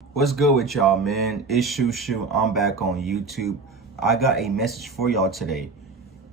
What's good with y'all, man? It's Shoo. I'm back on YouTube. I got a message for y'all today.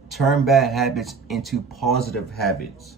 Turn bad habits into positive habits.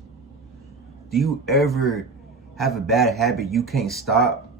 Do you ever have a bad habit you can't stop?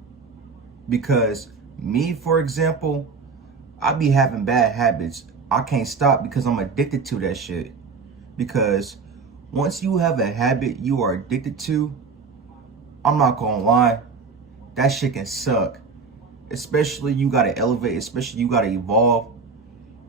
Because me, for example, I be having bad habits I can't stop because I'm addicted to that shit. Because once you have a habit you are addicted to, I'm not gonna lie, that shit can suck. Especially you gotta elevate, especially you gotta evolve.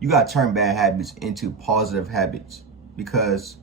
You gotta turn bad habits into positive habits, because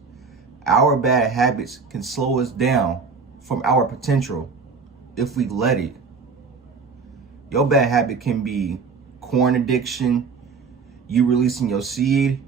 our bad habits can slow us down from our potential if we let it. Your bad habit can be corn addiction, you releasing your seed,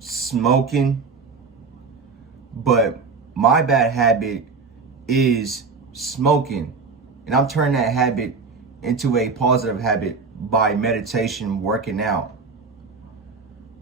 smoking. But my bad habit is smoking, and I'm turning that habit into a positive habit by meditation, working out.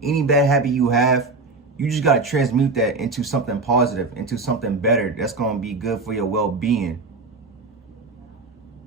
Any bad habit you have, you just gotta transmute that into something positive, into something better that's gonna be good for your well-being.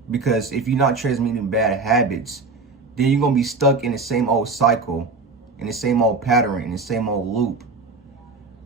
Because if you're not transmuting bad habits, then you're gonna be stuck in the same old cycle, in the same old pattern, in the same old loop.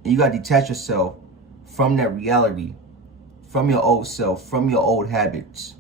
And you gotta detach yourself from that reality, from your old self, from your old habits.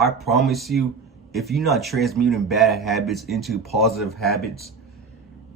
I promise you, if you're not transmuting bad habits into positive habits,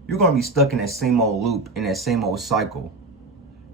you're gonna be stuck in that same old loop, in that same old cycle,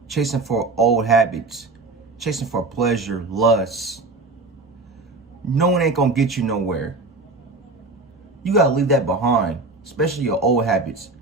chasing for old habits, chasing for pleasure, lust. No one ain't gonna get you nowhere. You gotta leave that behind, especially your old habits,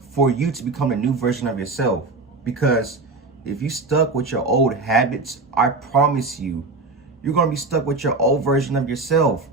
for you to become a new version of yourself. Because if you stuck with your old habits, I promise you, you're gonna be stuck with your old version of yourself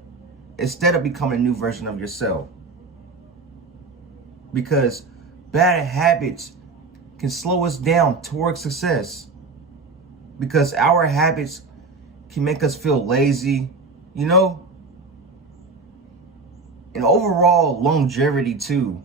instead of becoming a new version of yourself. Because bad habits can slow us down towards success. Because our habits can make us feel lazy, you know? And overall longevity too,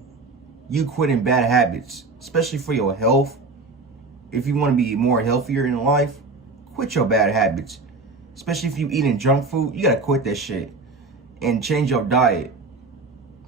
you quitting bad habits, especially for your health. If you want to be more healthier in life, quit your bad habits. Especially if you eating junk food, you gotta quit that shit and change your diet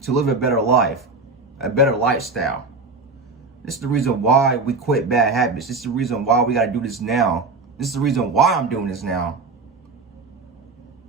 to live a better life, a better lifestyle. This is the reason why we quit bad habits. This is the reason why we gotta do this now. This is the reason why I'm doing this now.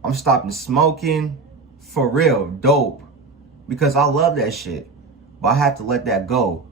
I'm stopping smoking, for real, dope, because I love that shit. But I have to let that go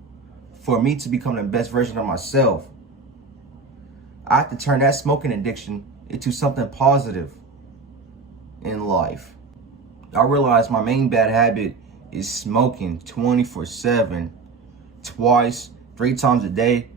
for me to become the best version of myself. I have to turn that smoking addiction into something positive in life. I realize my main bad habit is smoking 24/7, twice, 3 times a day.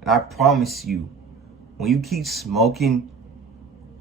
And I promise you, when you keep smoking,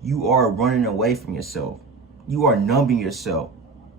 you are running away from yourself. You are numbing yourself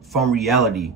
from reality.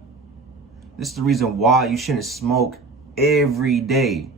This is the reason why you shouldn't smoke every day.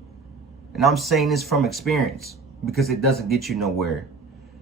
And I'm saying this from experience, because it doesn't get you nowhere.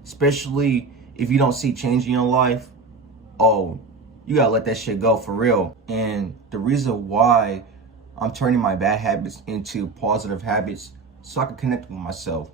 Especially if you don't see change in your life. Oh, you gotta let that shit go for real. And the reason why I'm turning my bad habits into positive habits, so I can connect with myself.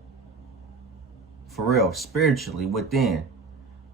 For real, spiritually, within.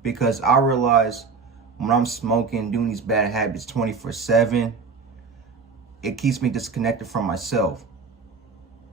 Because I realize when I'm smoking, doing these bad habits 24/7, it keeps me disconnected from myself,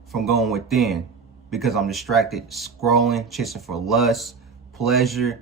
from going within. Because I'm distracted, scrolling, chasing for lust, pleasure.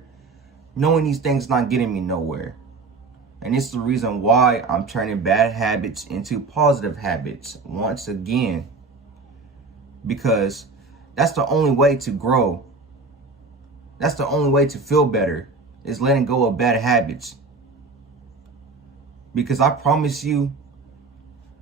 Knowing these things not getting me nowhere. And it's the reason why I'm turning bad habits into positive habits once again. Because that's the only way to grow. That's the only way to feel better, is letting go of bad habits. Because I promise you,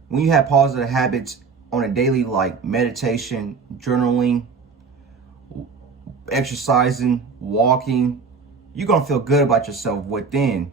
when you have positive habits on a daily, like meditation, journaling, exercising, walking, you're going to feel good about yourself within.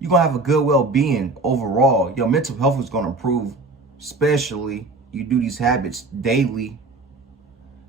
You're going to have a good well-being overall. Your mental health is going to improve, especially you do these habits daily.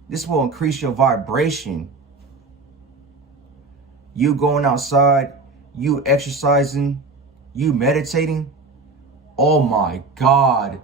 This will increase your vibration. You going outside, you exercising, you meditating. Oh my God,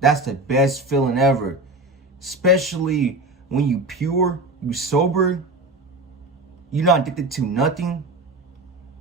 that's the best feeling ever. Especially when you pure, you sober, you're not addicted to nothing.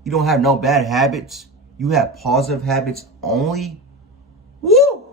You don't have no bad habits. You have positive habits only. Woo!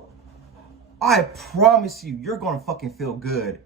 I promise you, you're gonna fucking feel good.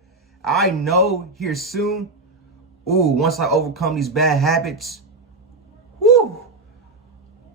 I know here soon, once I overcome these bad habits,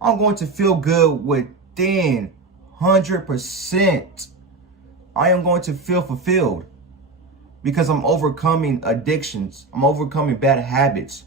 I'm going to feel good within 100%. I am going to feel fulfilled because I'm overcoming addictions. I'm overcoming bad habits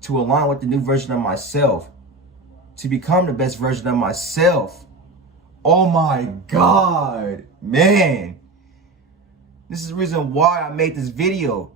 to align with the new version of myself, to become the best version of myself. Oh my God, man. This is the reason why I made this video,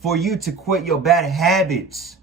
for you to quit your bad habits.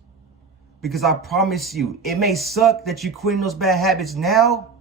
Because I promise you, it may suck that you're quitting those bad habits now,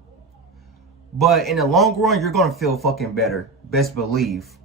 but in the long run, you're going to feel fucking better. Best believe.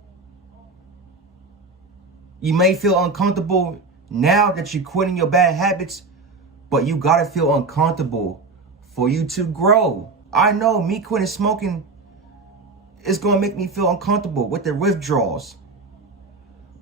You may feel uncomfortable now that you're quitting your bad habits, but you got to feel uncomfortable for you to grow. I know me quitting smoking is going to make me feel uncomfortable with the withdrawals,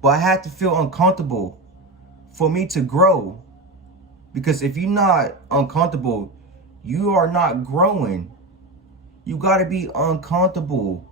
but I had to feel uncomfortable for me to grow. Because if you're not uncomfortable, you are not growing. You got to be uncomfortable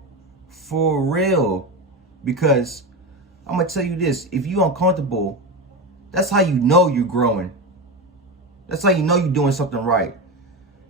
for real. Because I'm going to tell you this, if you're uncomfortable, that's how you know you're growing. That's how you know you're doing something right.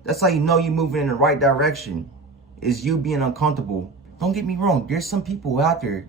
That's how you know you're moving in the right direction, is you being uncomfortable. Don't get me wrong, there's some people out there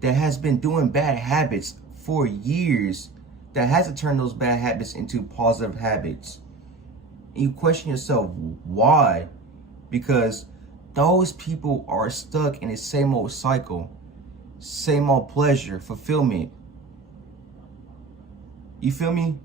that has been doing bad habits for years, that hasn't turned those bad habits into positive habits. And you question yourself, why? Because those people are stuck in the same old cycle, same old pleasure, fulfillment. You feel me?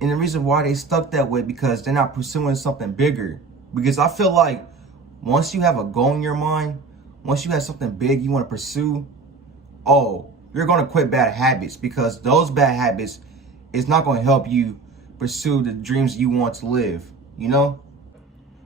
And the reason why they stuck that way, because they're not pursuing something bigger. Because I feel like once you have a goal in your mind, once you have something big you want to pursue, you're going to quit bad habits, because those bad habits is not going to help you pursue the dreams you want to live. You know,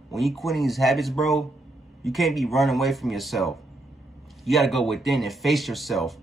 when you quitting these habits, bro, you can't be running away from yourself. You got to go within and face yourself,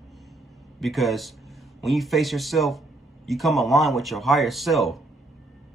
because when you face yourself, you come aligned with your higher self.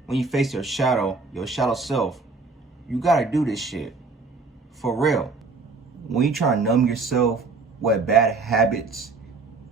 When you face your shadow self, you got to do this shit for real. When you try to numb yourself with bad habits,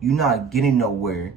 you're not getting nowhere.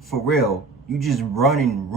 For real. You just running.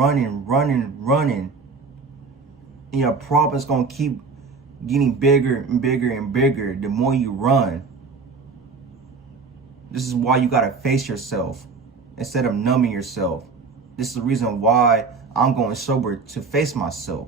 And your problem's going to keep getting bigger and bigger and bigger the more you run. This is why you got to face yourself instead of numbing yourself. This is the reason why I'm going sober, to face myself.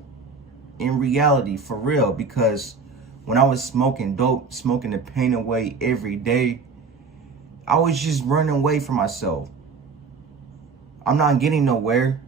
In reality, for real. Because when I was smoking dope, smoking the pain away every day, I was just running away from myself. I'm not getting nowhere.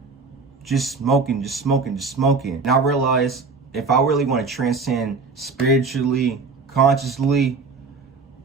Just smoking. And I realized if I really want to transcend spiritually, consciously,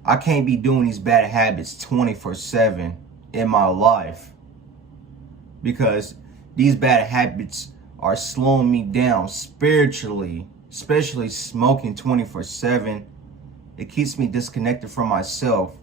I can't be doing these bad habits 24/7 in my life. Because these bad habits are slowing me down spiritually, especially smoking 24/7. It keeps me disconnected from myself.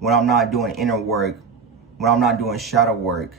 When I'm not doing inner work, when I'm not doing shadow work,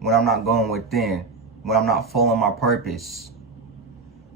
when I'm not going within, when I'm not following my purpose.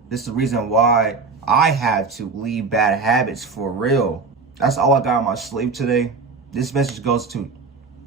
This is the reason why I have to leave bad habits for real. That's all I got on my sleeve today. This message goes to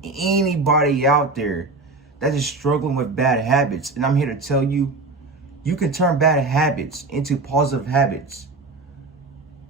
anybody out there that is struggling with bad habits. And I'm here to tell you, you can turn bad habits into positive habits.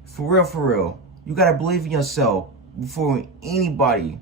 For real, for real. You got to believe in yourself before anybody.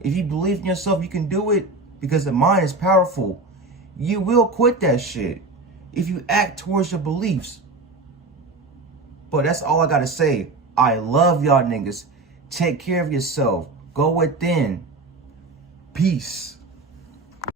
If you believe in yourself, you can do it, because the mind is powerful. You will quit that shit if you act towards your beliefs. But that's all I got to say. I love y'all niggas. Take care of yourself. Go within. Peace.